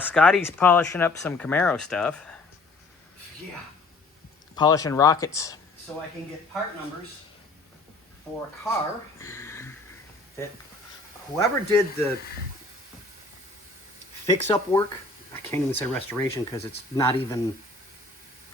Scotty's polishing up some Camaro stuff. Yeah. Polishing rockets. So I can get part numbers for a car that whoever did the fix-up work, I can't even say restoration because it's not even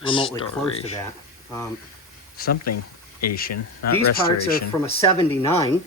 remotely close to that. Something Asian, not these restoration. parts are from a 79.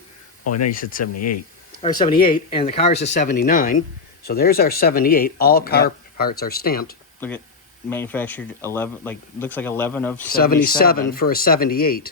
Oh, no, you said 78. Or 78, and the car's a 79. So there's our 78. All car parts are stamped. Look at manufactured 11, like, looks like 11 of 77 for a 78.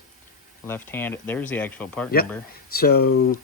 Left hand, there's the actual part Yep. number. So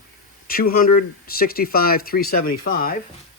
265, 375.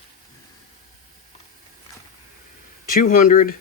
200,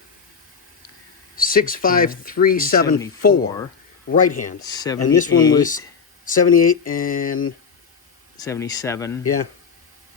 65374. Right hand. 78. And this one was 78 and 77. yeah.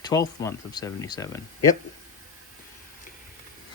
12th month of 77. Yep.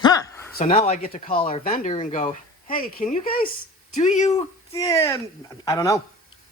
Huh. So now I get to call our vendor and go, hey, can you guys, I don't know.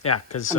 Yeah, because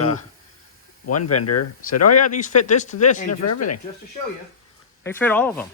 one vendor said, oh, yeah, these fit this to this and they're for everything. Just to show you. They fit all of them.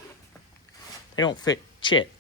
They don't fit chit.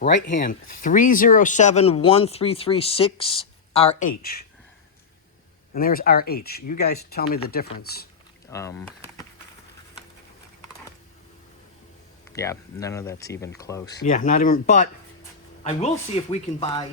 Right hand, 3071336 RH. And there's RH. You guys tell me the difference. Yeah, none of that's even close. Yeah, not even, but I will see if we can buy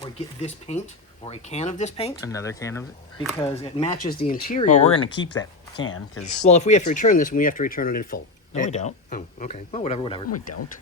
or get this paint or a can of this paint. Another can of it? Because it matches the interior. Well, we're going to keep that can because... Well, if we have to return this, we have to return it in full. No, we don't. Oh, okay. Well, whatever. We don't.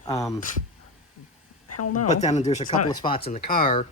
Hell no. But then there's a couple of spots in the car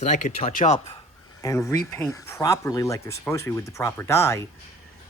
that I could touch up and repaint properly like they're supposed to be with the proper dye,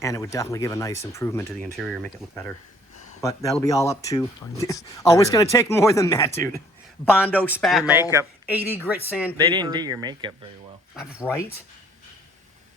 and it would definitely give a nice improvement to the interior, make it look better. But that'll be all up to... Oh, it's going to take more than that, dude. Bondo, spackle, your makeup. 80 grit sandpaper. They didn't do your makeup very well. Right?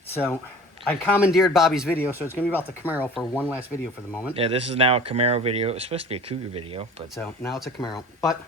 So, I commandeered Bobby's video, so it's going to be about the Camaro for one last video for the moment. Yeah, this is now a Camaro video. It's supposed to be a Cougar video, but... So, now it's a Camaro. But,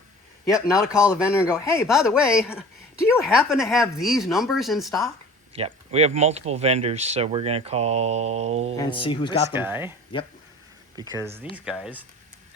yep, now to call the vendor and go, hey, by the way, do you happen to have these numbers in stock? Yep. We have multiple vendors, so we're going to call... And see who's got them. Guy, yep. because these guys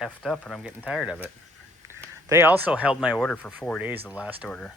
effed up, and I'm getting tired of it. They also held my order for 4 days, the last order.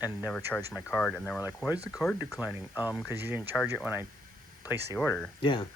And never charged my card, and they were like, why is the card declining? Because you didn't charge it when I placed the order. Yeah.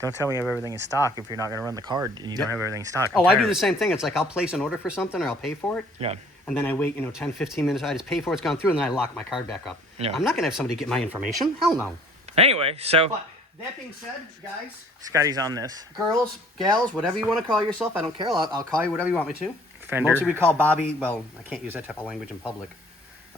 Don't tell me you have everything in stock if you're not going to run the card and you don't have everything in stock. I do the same thing. It's like I'll place an order for something or I'll pay for it. Yeah. And then I wait, 10, 15 minutes. I just pay for it, it's gone through, and then I lock my card back up. Yeah. I'm not going to have somebody get my information. Hell no. Anyway, so... But that being said, guys... Scotty's on this. Girls, gals, whatever you want to call yourself. I don't care. I'll call you whatever you want me to. Fender. Mostly we call Bobby... Well, I can't use that type of language in public.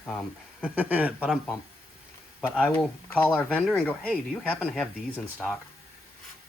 But I'm pumped. But I will call our vendor and go, hey, do you happen to have these in stock?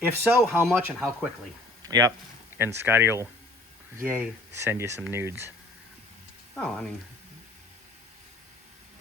If so, how much and how quickly? Yep. And Scotty will Yay. send you some nudes. Oh, I mean...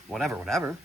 Whatever.